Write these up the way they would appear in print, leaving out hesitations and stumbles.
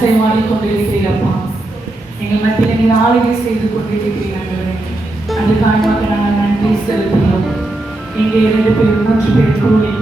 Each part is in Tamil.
அசைமாடி கொண்டிருக்கிறீரப்பா, எங்கள் மத்தியில் நீர் ஆளுகை செய்து கொண்டிருக்கிறீர்கள். அதுக்காக நாங்கள் நன்றி செலுத்துகிறோம். இங்கே 2 பேர் 3 பேர் கூடி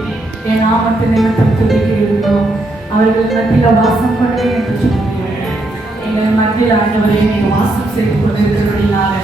என் நாமத்தை நினைத்திருக்கிறோம், அவர்கள் மத்தியில் வாசம் பண்ணவே என்று சொல்கிறீர்கள். எங்கள் மத்தியில் ஆண்டவரை நீங்கள் வாசம் செய்து கொண்டிருக்கிறபடினால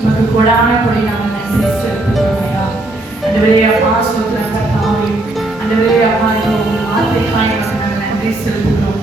நமக்கு கொடான கொடி நாங்கள் நன்றி செலுத்துகிறோம். ஆண்டவரே அப்பா சொல்கிறேன் கர்த்தாவே, ஆண்டவரே அப்பா உங்கள் வார்த்தைக்காக நாங்கள் நன்றி செலுத்துகிறோம்.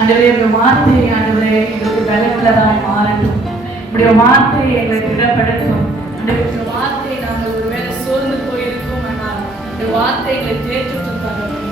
ஆண்டவரே உங்கள் வார்த்தை ஆண்டவரே எங்களுக்கு பலமுள்ளதாய் மாறட்டும். உங்களுடைய வார்த்தையை எங்களை திடப்படுத்தும். அந்த வார்த்தையை நாங்கள் ஒருவேளை சோர்ந்து போயிருக்கோம் ஆனால் இந்த வார்த்தை எங்களை தேற்றுட்டு தரணும்.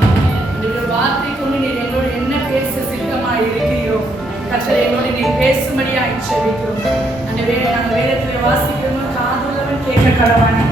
இந்த வார்த்தை கொண்டு நீர் எங்களோடு என்ன பேச சித்தமாக இருக்கிறோம் கர்த்தர் எங்களோடு நீர் பேசும்படியாக செபிக்கிறோம். ஆண்டவரே நாங்கள் வேதத்தில் வாசிக்கிறோம், காதுள்ளவன் கேட்க கடவானே.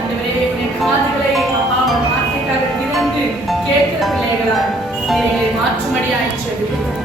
ஆண்டவரே என் காதுகளை அப்பா வார்த்தைக்காக திறந்து கேட்கிற பிள்ளைகளால் எங்களை மாற்றும்படியாக செபிக்கிறோம்.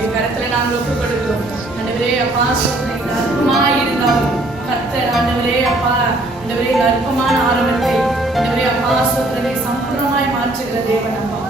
என் கருத்துல நாங்கள் ஒப்புக் கொடுக்கிறோம். ஆண்டவரே அப்பா அற்புதமாய் இருந்தாலும் கர்த்தர் ஆண்டவரே அப்பா ஆண்டவரே அற்புதமான ஆரம்பத்தை ஆண்டவரே அப்பா சொல்றதை சம்பூர்ணமாய் மாற்றுகிற தேவன் அப்பா.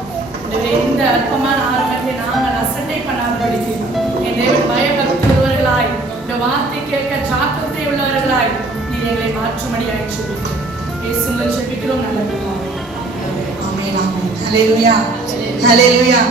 ஆண்டவரே இந்த அற்புதமான ஆரம்பத்தை நாங்கள் அசட்டை பண்ணாதபடிக்கு என் தேவன் பயபக்தி உள்ளவர்களாய் இந்த வார்த்தை கேட்க ஜாக்கிரதை உள்ளவர்களாய் நீ எங்களை மாற்றும்படியாக செபிக்கிறோம். இயேசுவில் செபிக்கிறோம். நல்ல பிதாவே. ஆமென் ஆமென். ஹல்லேலூயா ஹல்லேலூயா.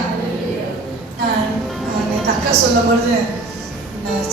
தக்கா சொல்லும்பொழுது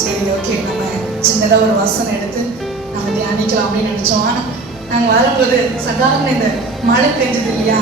சரி ஓகே நம்ம சின்னதாக ஒரு வசனம் எடுத்து நம்ம தியானிக்கலாம் அப்படின்னு நினச்சோம். ஆனால் நாங்கள் வரும்போது சாதாரண இந்த மழை பெஞ்சது இல்லையா,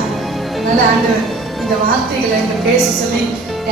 அதனால ஆண்டவர் இந்த வார்த்தைகளை எங்கள் பேச சொல்லி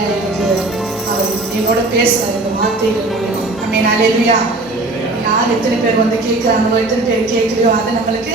எனக்கு அவர் என்னோட பேசுகிறார். இந்த வார்த்தைகள் ஆமென் ஹல்லேலூயா. யார் எத்தனை பேர் வந்து கேட்குறாங்களோ எத்தனை பேர் கேட்கலையோ அது நம்மளுக்கு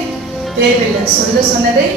தேவையில்லை. சொன்னதை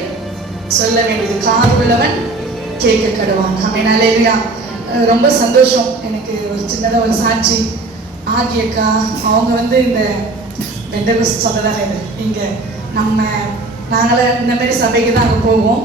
சொல்ல வேண்டியது. காது உள்ளவன் கேட்க கடவான். ஆமென் ஹல்லேலூயா. ரொம்ப சந்தோஷம். எனக்கு ஒரு சின்னதாக ஒரு சாட்சி ஆகியக்கா அவங்க வந்து இந்த பெந்தகோஸ்து சபைதானே இங்கே நாங்களாம் இந்த மாதிரி சபைக்கு தான் அங்கே போவோம்,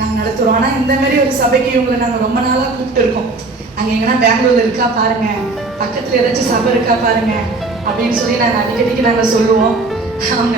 நாங்கள் நடத்துகிறோம். ஆனால் இந்த மாதிரி ஒரு சபைக்கு இவங்களை நாங்கள் ரொம்ப நாளாக கூப்பிட்டு இருக்கோம். அங்கே எங்கன்னா பெங்களூரில் இருக்கா பாருங்க, பக்கத்தில் ஏதாச்சும் சபை இருக்கா பாருங்க அப்படின்னு சொல்லி நாங்கள் அடிக்கடிக்கு நாங்கள் சொல்லுவோம். அவங்க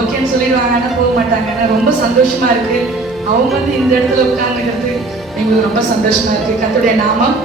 ஓகேன்னு சொல்லிடுவாங்க, ஆனால் போக மாட்டாங்க. ஆனால் ரொம்ப சந்தோஷமாக இருக்குது. அவங்க வந்து இந்த இடத்துல உட்கார்ந்துக்கிறது எங்களுக்கு ரொம்ப சந்தோஷமாக இருக்குது. கர்த்தருடைய நாமம்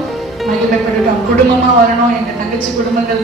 மகிமைப்படட்டும். குடும்பமாக வரணும், எங்கள் தங்கச்சி குடும்பங்கள்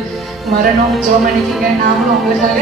வரணும். ஜெபம் பண்ணிக்கங்க, நாமளும் உங்களுக்காக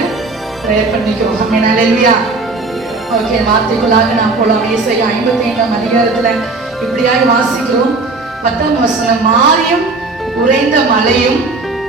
ப்ரேயர் பண்ணிக்கிறோம். ஆமென் ஹல்லேலூயா. ஓகே, வார்த்தைக்குள்ளாக நாம் போகலாம். ஏசாயா 55ஆம் அதிகாரத்தில் இப்படியாக வாசிக்கிறோம். 10ஆம் வசனம். மாரியும் உறைந்த மழையும்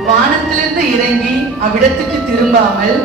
வானத்திலிருந்து இறங்கி அவ்விடத்துக்கு திரும்பாமல்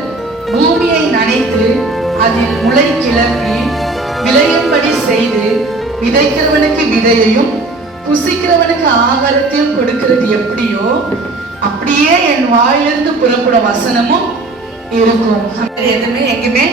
பூமியை நனைத்து அதில் முளை கிளப்பி விளையும்படி செய்து விதைக்கிறவனுக்கு விதையையும் புசிக்கிறவனுக்கு ஆகாரத்தையும் கொடுக்கிறது எப்படியோ அப்படியே என் வாயிலிருந்து புறப்படும் வசனமும் இருக்கும். எதுவுமே எங்குமே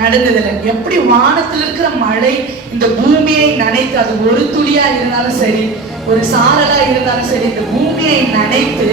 நடந்ததில்லை. எப்படி வானத்தில் இருக்கிற மழை இந்த பூமியை நனைத்து, அது ஒரு துளியா இருந்தாலும் சரி ஒரு சாரலா இருந்தாலும் சரி, இந்த பூமியை நனைத்து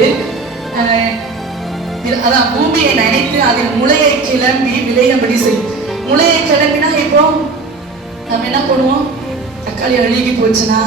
அதான் பூமியை நனைத்து அதில் முளையை கிளம்பி விளையும்படி செய்யும். முளையை கிளம்பினா இப்போ நம்ம என்ன பண்ணுவோம், தக்காளி அழுகி போச்சுன்னா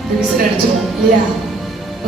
இந்த விசில் அடிச்சுவோம் இல்லையா.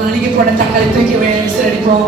அழுகி போன தக்காளி தூக்கி விசில் அடிப்போம்,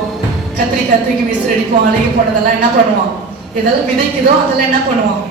கத்திரிக்காய் தூக்கி விசில் அடிப்போம். அழுகி போனதெல்லாம் என்ன பண்ணுவோம், எதாவது விதைக்குதோ அதெல்லாம் என்ன பண்ணுவோம்.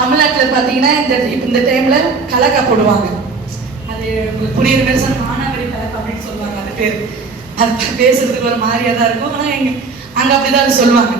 தமிழ்நாட்டில் பார்த்தீங்கன்னா இந்த டைம்ல கலக்கா போடுவாங்க. அது உங்களுக்கு புரியுற பேர் மானாவரி கலக்கா அப்படின்னு சொல்லுவாங்க. அது பேர் அது பேசுறதுக்கு ஒரு மாதிரியா தான் இருக்கும். ஆனால் அங்கே அப்படிதான் சொல்லுவாங்க.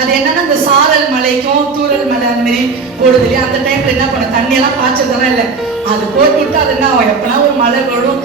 அது என்னன்னா இந்த சாரல் மலைக்கும் தூரல் மலை அந்த மாதிரி போடுது இல்லையா, அந்த டைம்ல என்ன பண்ண தண்ணியெல்லாம் பாய்ச்சதெல்லாம் இல்லை, அது போட்டு விட்டு அது என்ன ஆகும், எப்பனா ஒரு மழை வரும்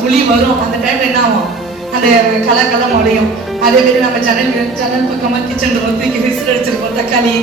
துளி வரும், அந்த டைம்ல என்ன ஆகும், அந்த கலக்கெல்லாம் முளையும். அதே மாதிரி நம்ம ஜன்னல் பக்கமா கிச்சன் தூக்கி விசில் அடிச்சிருக்கோம். தக்காளி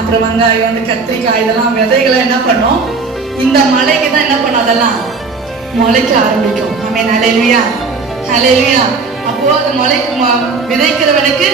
அப்புறம் வெங்காயம் அந்த கத்திரிக்காய் இதெல்லாம் விதைகளை என்ன பண்ணோம், இந்த மழைக்கு தான் என்ன பண்ணும், அதெல்லாம் முளைக்க ஆரம்பிக்கும். ஆமென் ஹல்லேலூயா ஹல்லேலூயா. அப்போ அது விதைக்கிறவனுக்கு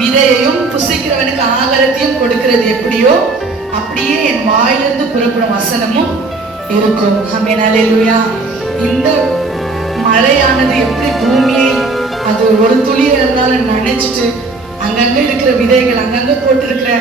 விதையையும் புசிக்கிறவனுக்கு ஆகாரத்தையும் கொடுக்கிறது எப்படியோ அப்படியே என் வாயிலிருந்து புறப்படும் வசனமும் இருக்கும். ஆமென் ஹல்லேலூயா. இந்த மழையானது எப்படி பூமியை அது ஒரு துளி இருந்தாலும் நினைச்சிட்டு அங்கங்க இருக்கிற விதைகள், அங்கங்க போட்டிருக்கிற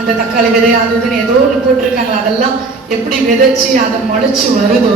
அந்த தக்காளி விதை அது இதுன்னு ஏதோ ஒன்று போட்டிருக்காங்க, அதெல்லாம் எப்படி விதைச்சு அதை முளைச்சு வருதோ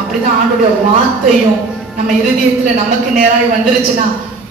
அப்படிதான் ஆண்டோடைய வார்த்தையும் நம்ம இருதயத்துல நமக்கு நேராக வந்துருச்சுன்னா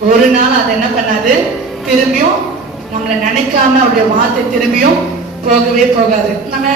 ஒரு நாள் அதை என்ன பண்ணாது, திரும்பியும் நம்மளை நினைக்காம அவருடைய வார்த்தை திரும்பியும் போகவே போகாது. நம்ம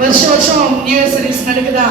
வருஷம் வருஷம் நியூ இயர் சர்வீஸ் நடக்குதா,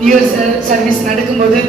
நியூ இயர் சர்வீஸ் நடக்கும்போது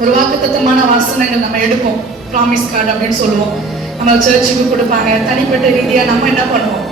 ஒரு வாக்குத்தத்தமான வசனங்கள் நம்ம எடுப்போம், ப்ராமிஸ் கார்டு அப்படின்னு சொல்லுவோம். நம்ம சர்ச்சுக்கு கொடுப்பாங்க. தனிப்பட்ட ரீதியா நம்ம என்ன பண்ணுவோம்,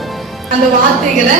அந்த வார்த்தைகளை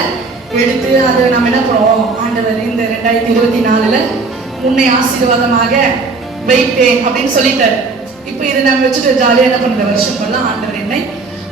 எடுத்து அதை நம்ம என்ன பண்ணுவோம், ஆண்டவர் இந்த 2024 உன்னை ஆசீர்வாதமாக வைப்பேன் அப்படின்னு சொல்லிட்டாரு. இப்போ இதை நம்ம வச்சுட்டு ஜாலியாக என்ன பண்ணுற, வருஷம் எல்லாம் ஆண்டவர் என்னை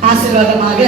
ஆசீர்வாதமாக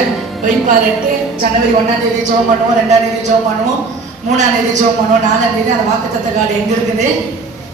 வைப்பாருட்டு ஜனவரி 1ஆம் தேதி ஜெபம் பண்ணுவோம், 2ஆம் தேதி ஜெபம் பண்ணுவோம், 3ஆம் தேதி ஜெபம் பண்ணுவோம், 4ஆம் தேதி அந்த வாக்குத்தத்த கார்டு எங்க இருக்குது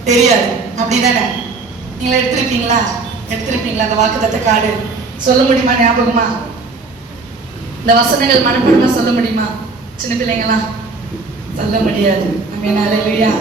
தெரியாது. அப்படிதானே? நீங்களா எடுத்திருப்பீங்களா அந்த வாக்குத்தத்த கார்டு? சொல்ல முடியுமா, ஞாபகமா? இந்த வசனங்கள் மனப்பாடமா சொல்ல முடியுமா? சின்ன பிள்ளைங்களா சொல்ல முடியாது. அல்லேலூயா.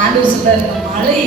ஆண்டவர் சொல்றாரு, இந்த மழை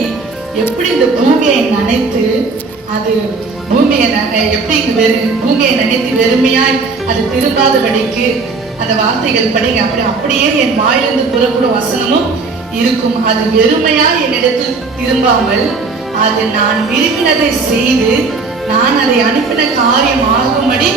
எப்படி இந்த பூமியை நனைத்து அது பூமியை எப்படி பூமியை நினைத்து வெறுமையாய் அது திரும்பாதபடிக்கு அந்த வார்த்தைகள் படிங்க. அப்படியே என் வாயிலிருந்து புறப்படும் வசனமும் இருக்கும். அது வெறுமையாய் என்னிடத்தில் திரும்பாமல் அது நான் விரும்பினதை செய்து நான் அதை அனுப்பின காரியம் ஆகும்படி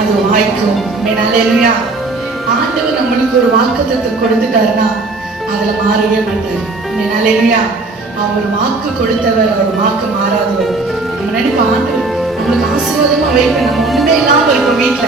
அது வாய்க்கும். அல்லேலூயா. ஆண்டவர் நம்மளுக்கு ஒரு வாக்குத்தத்தை கொடுத்துட்டாருன்னா அதுல மாறவே மாட்டார். அல்லேலூயா. அவர் வாக்கு கொடுத்தவர், அவர் வாக்கு மாறாதவர். நம்ம நினைப்போம் ஆண்டவர் நம்மளுக்கு ஆசீர்வாதமா வைக்கணும், நம்ம ஒண்ணுமே இல்லாம இருக்கும் வீட்டுல,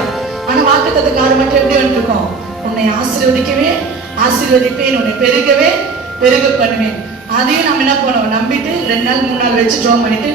ஆனா வாக்குத்தத்த கார்டு மட்டும் எப்படி வந்துருக்கோம், உன்னை ஆசீர்வதிப்பேன், உன்னை பெருகவே பெருக பண்ணுவேன். அதையும் நம்ம என்ன பண்ணுவோம், நம்பிட்டு 2 நாள் 3 நாள் வச்சு ஜெபம் பண்ணிட்டு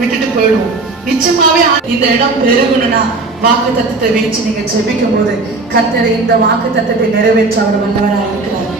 விட்டுட்டு போயிடுவோம். நிச்சயமாவே இந்த இடம் பெருகணும்னா வாக்குத்தத்தத்தை வச்சு நீங்க ஜெபிக்கும் போது கர்த்தர் இந்த வாக்குத்தத்தத்தை நிறைவேற்ற அவர் வல்லவராக இருக்கிறார்.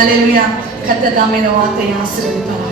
அல்லேலூயா. கர்த்தர் தாமே இந்த வார்த்தையை ஆசீர்வதிப்பார்.